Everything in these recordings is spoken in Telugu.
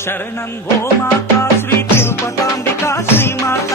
శరణం ఓ మాతా శ్రీ తిరుపతాంబికా శ్రీమాత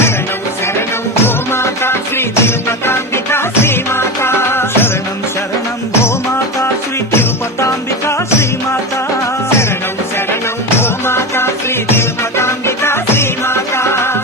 శరణం శరణం ఓ మాతా శ్రీ తిరుపతాంబికా శ్రీమాత శరణం శరణం ఓ మాతా శ్రీ తిరుపతాంబికా శ్రీమాత శరణం శరణం ఓ మాతా శ్రీ తిరుపతాంబికా శ్రీమాత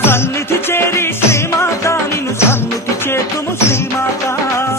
సన్నిధి చేరి శ్రీమాత నిన్ను సన్నిధి చేతుము శ్రీమాత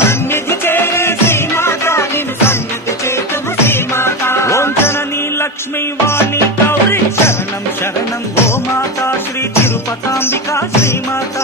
సన్నిధి చేరే శ్రీమాత నిన్ను సన్నిధి చేతుము శ్రీమాత ఓం జననీ లక్ష్మీ వాణి గౌరీ శరణం శరణం ఓ మాతా శ్రీ తిరుపతాంబికా శ్రీమాత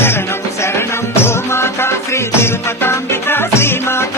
శరణం శరణం ఓ మాతా శ్రీ తిరుపతాంబికా శ్రీమాత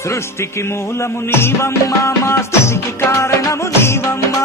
సృష్టికి మూలము నీవమ్మా మా స్థితికి కారణము నీవమ్మా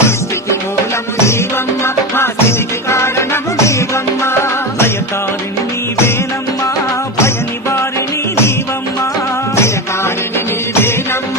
సృష్టికి మూలము నీవమ్మ మా స్థితికి కారణము నీవమ్మ లయకారిణి నీవేనమ్మా భయ నివారిణి నీవమ్మా భయకారిణి నీవేనమ్మ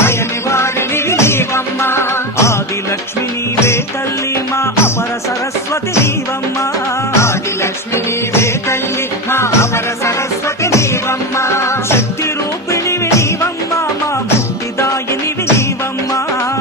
భయ నివారిణి నీవమ్మ ఆది లక్ష్మి నీవే తల్లి మా అపర సరస్వతి నీవమ్మా ఆదిలక్ష్మి నీవే తల్లి మా అమర సరస్వతి నీవమ్మ శక్తి రూపిణివి నీవమ్మా మా ముక్తిదాయినివి నీవమ్మా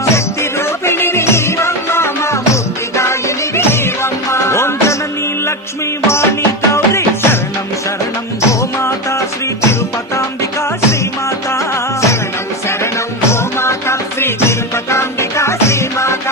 శక్తి రూపిణివి నీవమ్మ మా ముక్తిదాయినివి నీవమ్మ ఓం జననీ లక్ష్మీ వాణి గౌరీ శరణం శరణం ఓ మాతా శ్రీ తిరుపతాంబికా శ్రీమాత శరణం శరణం ఓ మాతా శ్రీ తిరుపతాంబికా శ్రీమాత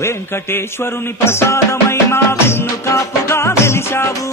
వెంకటేశ్వరుని ప్రసాదమై మా విన్ను కాపుగా వెలిశావు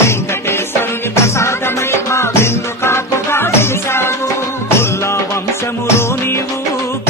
వెంకటేశ్వరుని ప్రసాదమై మా వెన్ను కాపుగా వెలిశావు కొల్లా వంశములో నీవు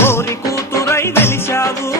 కోరి కూతురై వెలిశావు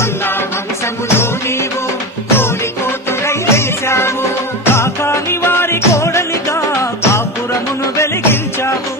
అల్లా వంశములో నీవు కోడి కూతురై వెలిశావు కాకాని వారి కోడలిగా కాపురమును వెలిగించావు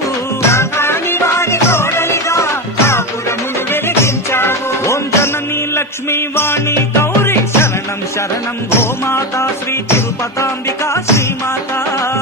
కాకాని వారి కోడలిగా కాపురమును వెలిగించావు ఓం జననీ లక్ష్మీ వాణి గౌరీ శరణం శరణం ఓ మాతా శ్రీ తిరుపతాంబికా శ్రీమాత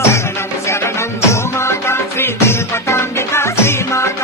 శరణం శరణం ఓ మాతా శ్రీ తిరుపతాంబికా శ్రీమాత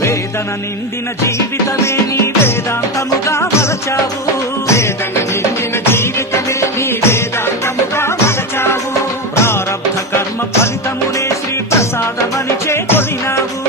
వేదన నిండిన జీవితమే నీ వేదాంతముగా మలచావు వేదన నిండిన జీవితమే నీ వేదాంతముగా మలచావు ప్రారబ్ధ కర్మ ఫలితమునే శ్రీ ప్రసాదమని చేకొనినావు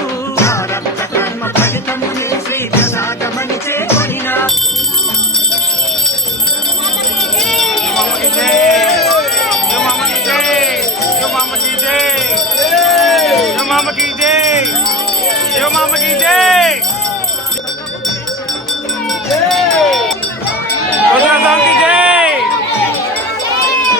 ప్రారబ్ధ కర్మ ఫలితమునే శ్రీ ప్రసాదమని చేకొనినావు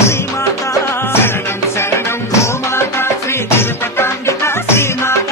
శ్రీమాత శరణం శరణం ఓ మాతా శ్రీ తిరుపతాంబికా శ్రీమాత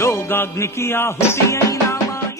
యోగాగ్నికి ఆహుతి